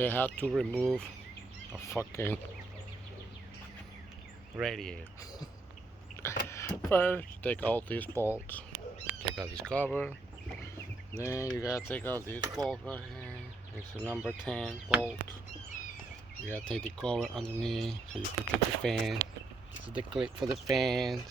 Okay, how to remove a fucking radiator. First, take out these bolts. Take out this cover. Then you gotta take out this bolt right here. It's a number 10 bolt. You gotta take the cover underneath so you can take the fan. This is the clip for the fans.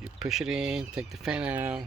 You push it in, take the fan out.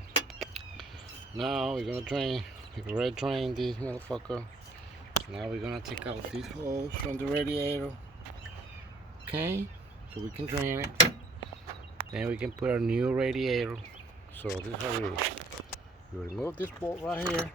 Now we're gonna drain. We already drained this motherfucker. Now we're gonna take out these holes from the radiator. Okay, so we can drain it. Then we can put our new radiator. So this is how you remove this bolt right here.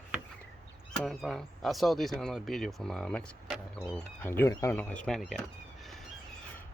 Fine. I saw this in another video from a Mexican guy or Honduran, I don't know, Hispanic guy.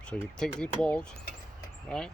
So you take these bolts, right?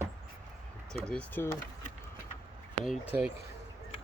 You take these two, and you take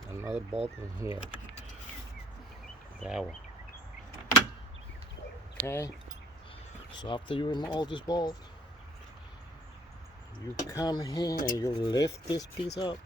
another bolt in here. That one. Okay. So after you remove all these bolts, you come here and you lift this piece up.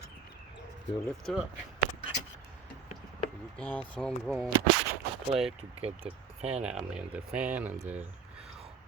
You lift it up. You can have some room to play to get the fan out. I mean the fan and the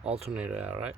alternator out, right?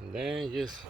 And then you just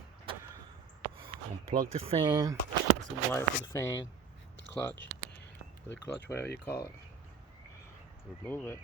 unplug the fan. It's a wire for the fan, the clutch, whatever you call it. Remove it.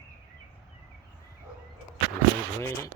And then drain it.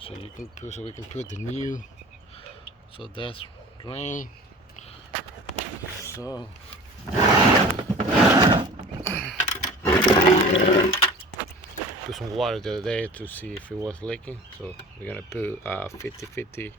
So we can put the new. So that's drain. So put some water the other day to see if it was leaking. So we're gonna put 50-50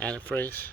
antifreeze.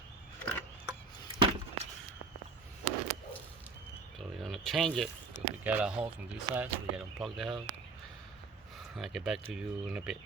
So we're gonna change it because we got a hole from this side. So we gotta unplug the hose. I'll get back to you in a bit.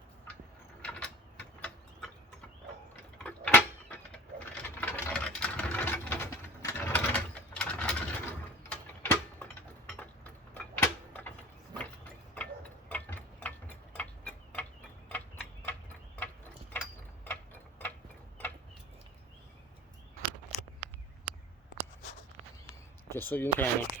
Just so you panic.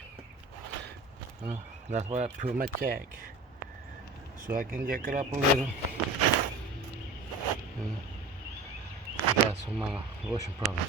That's why I put my jack, so I can jack it up a little. I got some Russian problems.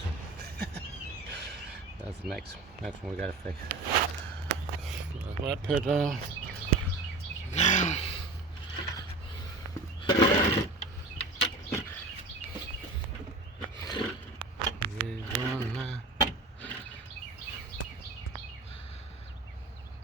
That's the next one we gotta fix. That's what I put now.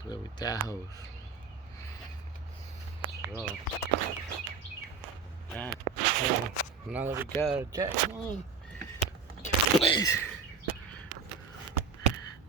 With that hose. So now that we got a jack on, please,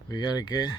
we gotta get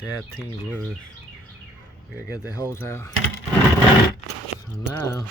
that thing loose. We gotta get the hose out. So now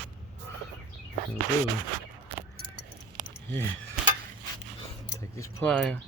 what we can do is take this plier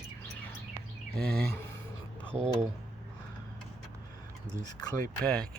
and pull this clay pack.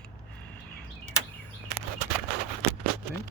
Okay.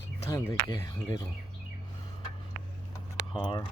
Sometimes they get a little hard.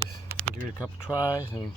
Just give it a couple tries and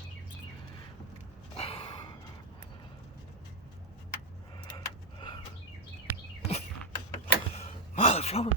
motherfucker.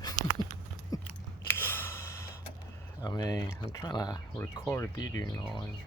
I mean, I'm trying to record a video, you know, and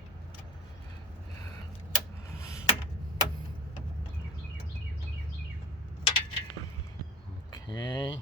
okay.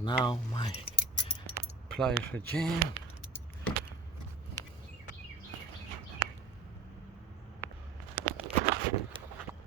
Now my pliers are jammed.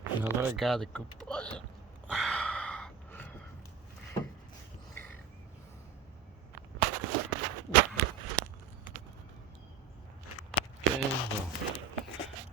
Now that I got the good.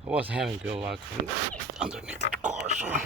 I wasn't having good luck underneath the car, so I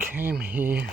came here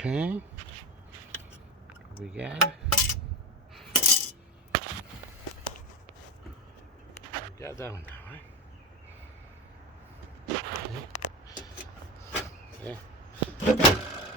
Okay, we got it. We got that one now, right? Okay.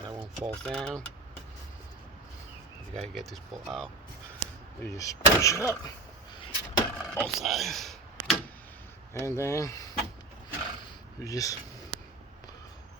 That one falls down. You gotta get this bolt out. You just push it up both sides, and then you just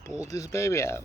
pull this baby out.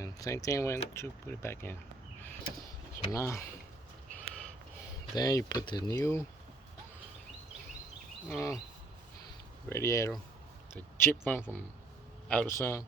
And same thing when to put it back in. So now, then you put the new radiator, the cheap one from out of sun,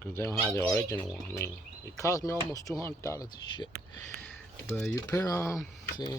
because they don't have the original one. I mean, it cost me almost $200 this shit. But you put on, see,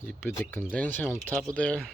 you put the condenser on top of there,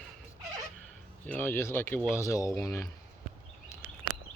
you know, just like it was the old one.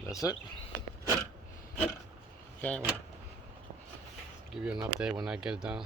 That's it. Okay, well, give you an update when I get it done.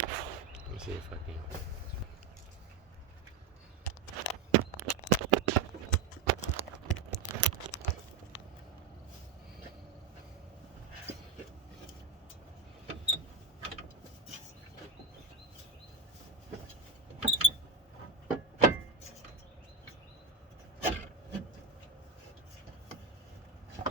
Let me see if I can.